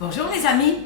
Bonjour les amis!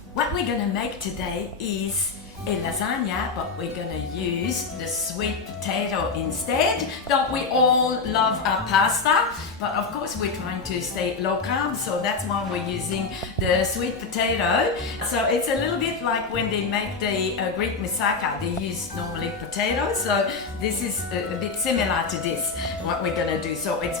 What we're gonna make today is a lasagna, but we're gonna use the sweet potato instead. Don't we all love our pasta? But of course we're trying to stay low carb, so that's why we're using the sweet potato. So it's a little bit like when they make the Greek moussaka, they use normally potatoes. So this is a bit similar to this, what we're gonna do. So it's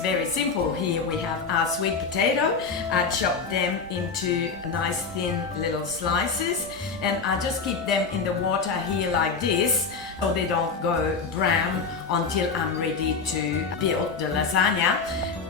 very simple. Here we have our sweet potato. I chop them into nice thin little slices, and I just keep them in the water here like this, so they don't go brown until I'm ready to build the lasagna.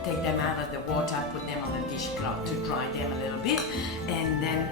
Take them out of the water, put them on a dishcloth to dry them a little bit, and then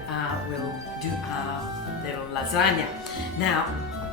we'll do our little lasagna. Now,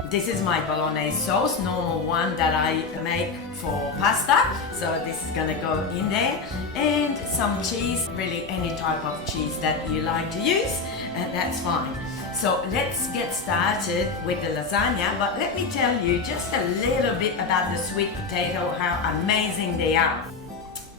this is my bolognese sauce, normal one that I make for pasta. So this is gonna go in there, and some cheese, really any type of cheese that you like to use, and that's fine. So let's get started with the lasagna, but let me tell you just a little bit about the sweet potato, how amazing they are.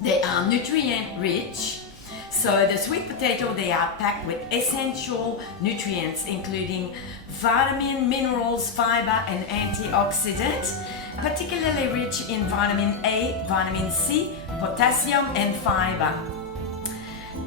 They are nutrient rich. So the sweet potato, they are packed with essential nutrients, including vitamin, minerals, fiber, and antioxidant, particularly rich in vitamin A, vitamin C, potassium, and fiber.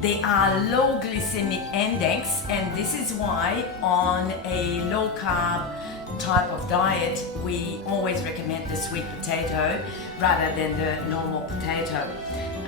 They are low glycemic index, and this is why on a low carb type of diet we always recommend the sweet potato rather than the normal potato.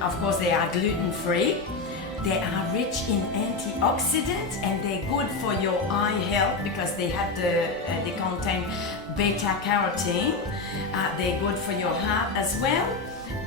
Of course, they are gluten-free. They are rich in antioxidants, and they're good for your eye health because they have they contain beta carotene. They're good for your heart as well.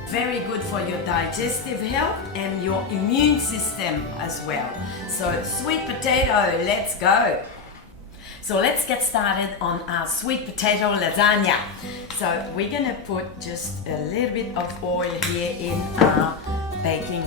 Very good for your digestive health and your immune system as well. So sweet potato, let's go. So let's get started on our sweet potato lasagna. So we're gonna put just a little bit of oil here in our baking.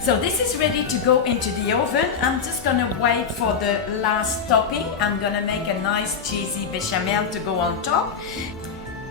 So this is ready to go into the oven. I'm just gonna wait for the last topping. I'm gonna make a nice cheesy bechamel to go on top.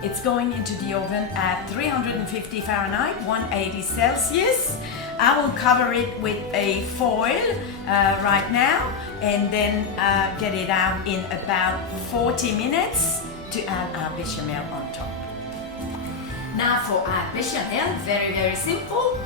It's going into the oven at 350 Fahrenheit, 180 Celsius. I will cover it with a foil right now, and then get it out in about 40 minutes to add our bechamel on top. Now for our bechamel, very simple.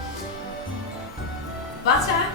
Butter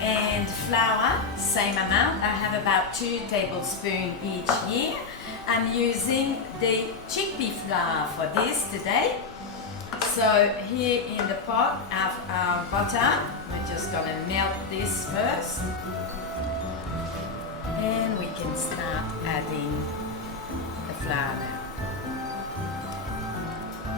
and flour, same amount. I have about 2 tablespoons each here. I'm using the chickpea flour for this today. So here in the pot, I have our butter. We're just gonna melt this first. And we can start adding the flour now.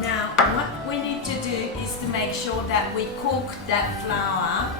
Now, what we need to do is to make sure that we cook that flour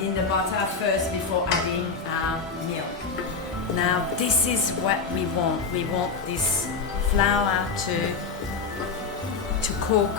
in the butter first before adding our milk. Now, this is what we want. We want this flour to cook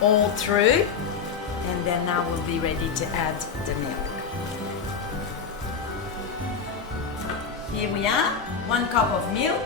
all through, and then now we'll be ready to add the milk. Here we are, 1 cup of milk.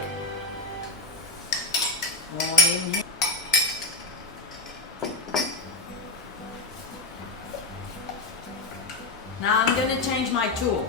Now I'm going to change my tool.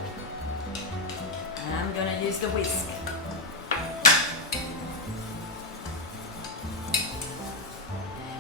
I'm going to use the whisk.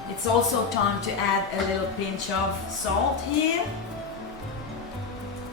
It's also time to add a little pinch of salt here.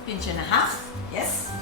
Pinch and a half, yes.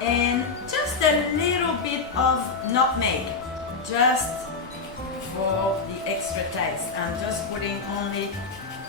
And just a little bit of nutmeg, just for the extra taste. I'm just putting only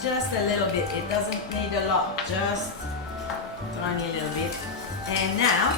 just a little bit. It doesn't need a lot, just tiny little bit. And now,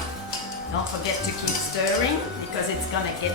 don't forget to keep stirring because it's gonna get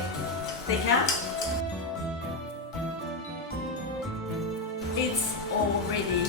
thicker. It's already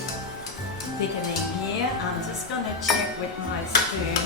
thickening here. I'm gonna check with my spoon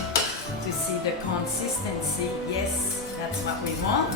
to see the consistency. Yes, that's what we want.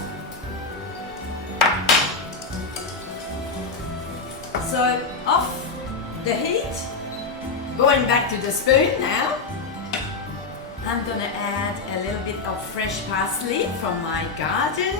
So off the heat, going back to the spoon now. I'm gonna add a little bit of fresh parsley from my garden,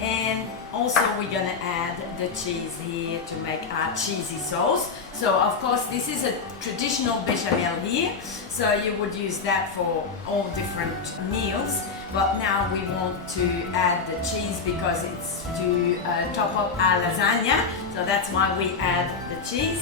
and also we're gonna add the cheese here to make our cheesy sauce. So of course this is a traditional bechamel here, so you would use that for all different meals, but now we want to add the cheese because it's to top up our lasagna, so that's why we add the cheese.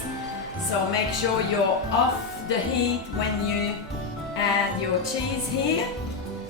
So make sure you're off the heat when you add your cheese here.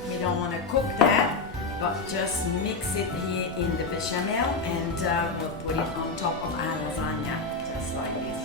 We don't want to cook that, but just mix it here in the bechamel, and we'll put it on top of our lasagna, just like this.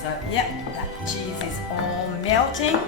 So yeah, that cheese is all melting.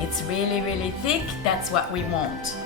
It's really, really thick. That's what we want.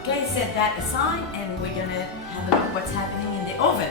Okay, set that aside, and we're gonna have a look what's happening in the oven.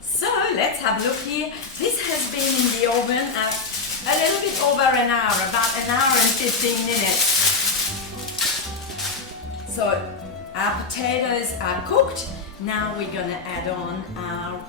So let's have a look here. This has been in the oven a little bit over an hour, about an hour and 15 minutes. So our potatoes are cooked. Now we're gonna add on our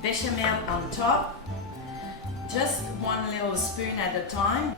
bechamel on top. Just one little spoon at a time.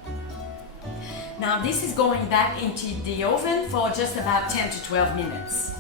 Now this is going back into the oven for just about 10 to 12 minutes.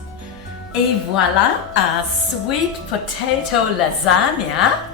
Et voila, our sweet potato lasagna.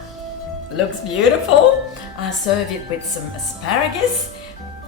Looks beautiful. I'll serve it with some asparagus.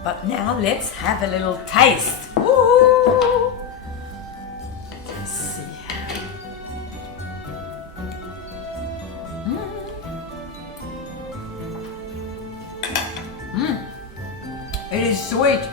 But now let's have a little taste. Woo! Let's see. It is sweet.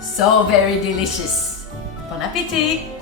So very delicious. Bon appetit!